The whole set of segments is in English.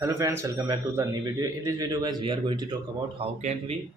Hello friends, welcome back to the new video. In this video guys, we are going to talk about how can we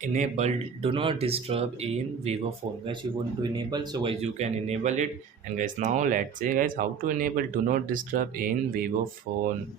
enable do not disturb in Vivo phone. Guys, you want to enable, so guys you can enable it. And guys, now let's say guys how to enable do not disturb in Vivo phone.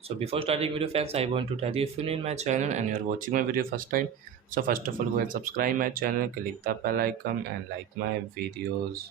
So before starting video friends, I want to tell you, if you're new in my channel and you're watching my video first time, so first of all go and subscribe my channel, click the bell icon and like my videos.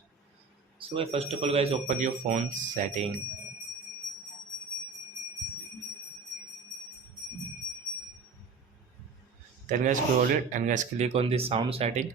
So guys, first of all guys, open your phone setting. Then guys scroll it and guys click on the sound setting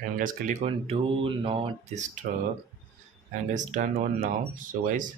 and guys click on do not disturb and guys turn on now. So guys,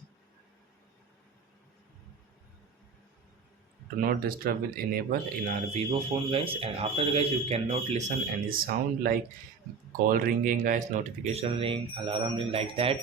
do not disturb will enable in our Vivo phone guys, and after that, guys you cannot listen any sound like call ringing guys, notification ring, alarm ring, like that.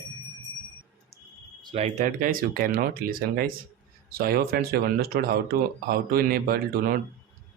So like that guys you cannot listen guys. So I hope friends you have understood how to enable do not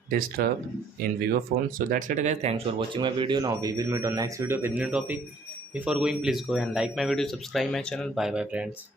disturb in Vivo phone. So that's it guys, thanks for watching my video. Now we will meet on next video with new topic. Before going, please go and like my video, subscribe my channel. Bye bye friends.